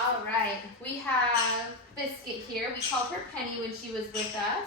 All right, we have Biscuit here. We called her Penny when she was with us,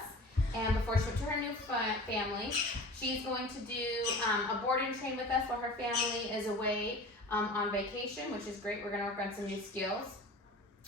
and before she went to her new family, she's going to do a board and train with us while her family is away on vacation, which is great. We're going to work on some new skills.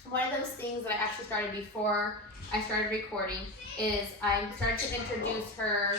One of those things that I actually started before I started recording is I started to introduce her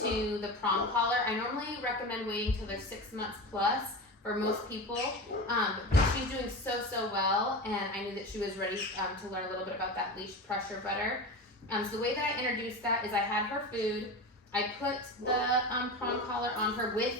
to the prong collar. I normally recommend waiting till they're 6 months plus for most people, but she's doing so well, and I knew that she was ready to learn a little bit about that leash pressure better. So the way that I introduced that is I had her food, I put the prong collar on her with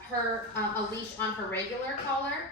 her a leash on her regular collar,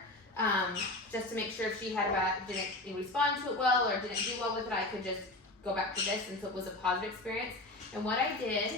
just to make sure if she didn't respond to it well or didn't do well with it, I could just go back to this, and so it was a positive experience. And what I did,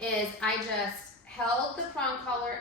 is I just held the prong collar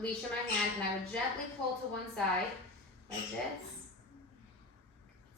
leash in my hand, and I would gently pull to one side, like this.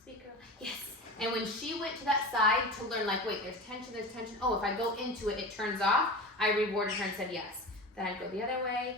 Sweet girl, yes. And when she went to that side to learn, like, wait, there's tension. Oh, if I go into it, it turns off, I rewarded her and said yes. Then I'd go the other way,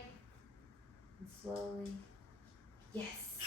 and slowly, yes.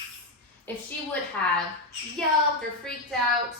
If she would have yelped or freaked out,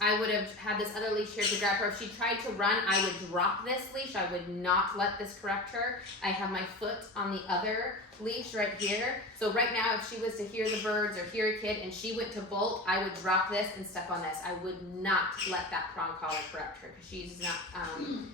I would have had this other leash here to grab her. If she tried to run, I would drop this leash. I would not let this correct her. I have my foot on the other leash right here. So right now, if she was to hear the birds or hear a kid and she went to bolt, I would drop this and step on this. I would not let that prong collar correct her, because she's not,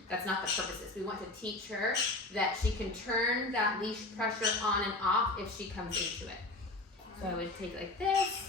that's not the purpose. We want to teach her that she can turn that leash pressure on and off if she comes into it. So I would take it like this.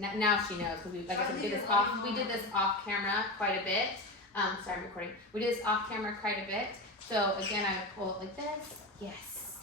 Now she knows, because like I said, we did this off camera quite a bit. Sorry, I'm recording. We did this off camera quite a bit. So again, I would pull it like this. Yes.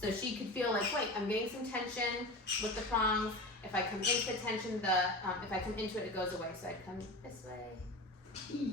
So she could feel like, wait, I'm getting some tension with the prongs. If I come into tension, if I come into it, it goes away. So I'd come this way.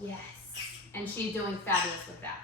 Yes. And she's doing fabulous with that.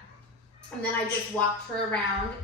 And then I just walked her around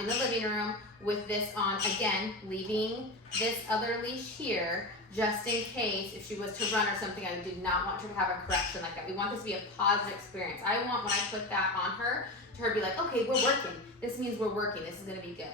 in the living room with this on, again, leaving this other leash here, just in case if she was to run or something. I did not want her to have a correction like that. We want this to be a positive experience. I want, when I put that on her, to her be like, okay, we're working. This means we're working. This is going to be good.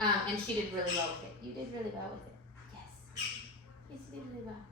And she did really well with it. You did really well with it. Yes. Yes, you did really well.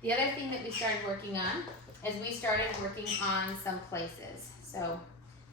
The other thing that we started working on is we started working on some places. So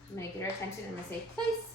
I'm going to get her attention. I'm going to say place.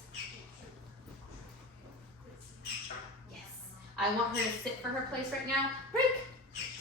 I want her to sit for her place right now. Break.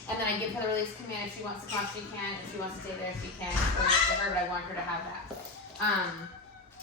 And then I give her the release command. If she wants to come, she can. If she wants to stay there, she can. Or to her, but I want her to have that.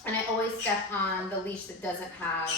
And I always step on the leash that doesn't have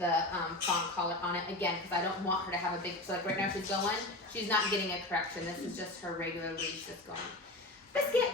the prong collar on it, again, because I don't want her to have a big, so like right now she's going, she's not getting a correction. This is just her regular leash that's going. Biscuit.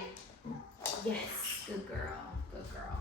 Yes, good girl, good girl.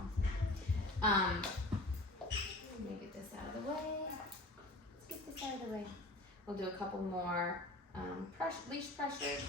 Let me get this out of the way. Out of the way. We'll do a couple more leash pressures.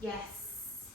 Yes.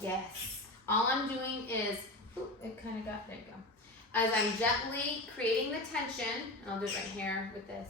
Yes. All I'm doing is, it kind of got, there you go. As I'm gently creating the tension, and I'll do it right here with this.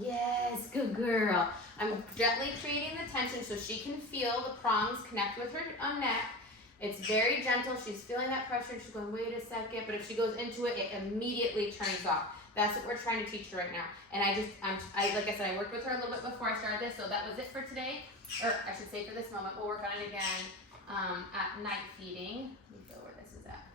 Yes, good girl. I'm gently creating the tension so she can feel the prongs connect with her neck. It's very gentle. She's feeling that pressure, and she's going, wait a second. But if she goes into it, it immediately turns off. That's what we're trying to teach her right now. And like I said, I worked with her a little bit before I started this, so that was it for today. Or I should say for this moment. We'll work on it again at night feeding. Let me feel where this is at.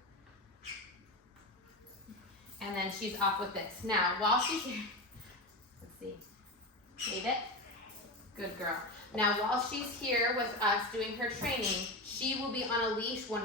And then she's off with this. Now, while she's here, let's see. Leave it. Good girl. Now, while she's here with us doing her training, she will be on a leash 100%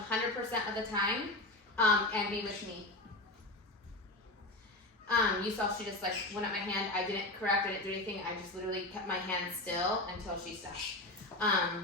of the time and be with me. You saw she just like went up my hand. I didn't correct, I didn't do anything. I just literally kept my hand still until she stopped.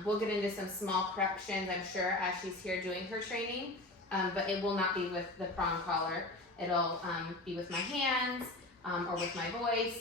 We'll get into some small corrections, I'm sure, as she's here doing her training, but it will not be with the prong collar. It'll be with my hands or with my voice,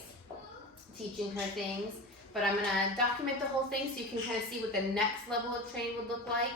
teaching her things. But I'm going to document the whole thing so you can kind of see what the next level of training would look like.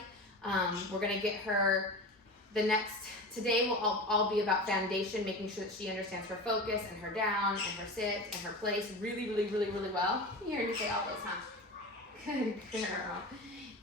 We're going to get her today will all be about foundation, making sure that she understands her focus and her down and her sit and her place really well. You heard me say all those, huh? Good girl.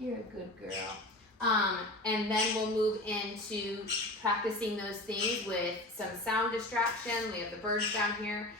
You're a good girl. And then we'll move into practicing those things with some sound distraction. We have the birds down here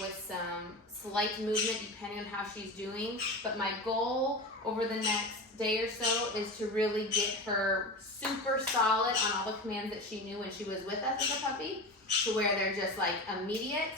with some slight movement depending on how she's doing. But my goal over the next day or so is to really get her super solid on all the commands that she knew when she was with us as a puppy, to where they're just like immediate.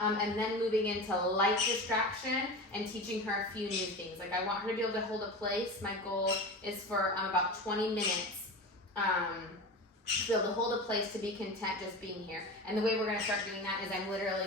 And then moving into light distraction and teaching her a few new things. Like I want her to be able to hold a place. My goal is for about 20 minutes to be able to hold a place, to be content just being here. And the way we're gonna start doing that is I'm literally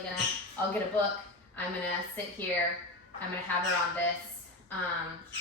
I'll get a book, I'm gonna sit here, I'm gonna have her on this.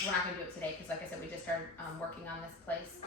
We're not gonna do it today because like I said, we just started working on this place.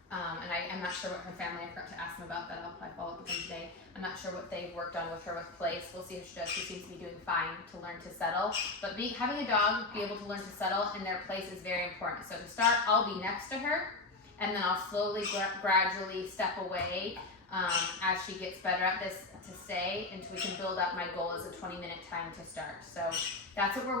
And I'm not sure what her family, I forgot to ask them about that. I'll probably follow up with them today. I'm not sure what they've worked on with her with place. We'll see if she does. She seems to be doing fine to learn to settle. But having a dog be able to learn to settle in their place is very important. So to start, I'll be next to her, and then I'll slowly, gradually step away as she gets better at this to stay until we can build up. My goal is a 20-minute time to start. So that's what we're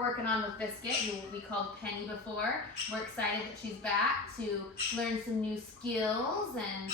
working on with Biscuit, who we called Penny before. We're excited that she's back to learn some new skills and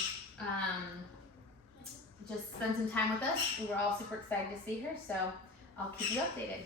just spend some time with us. We were all super excited to see her, so I'll keep you updated.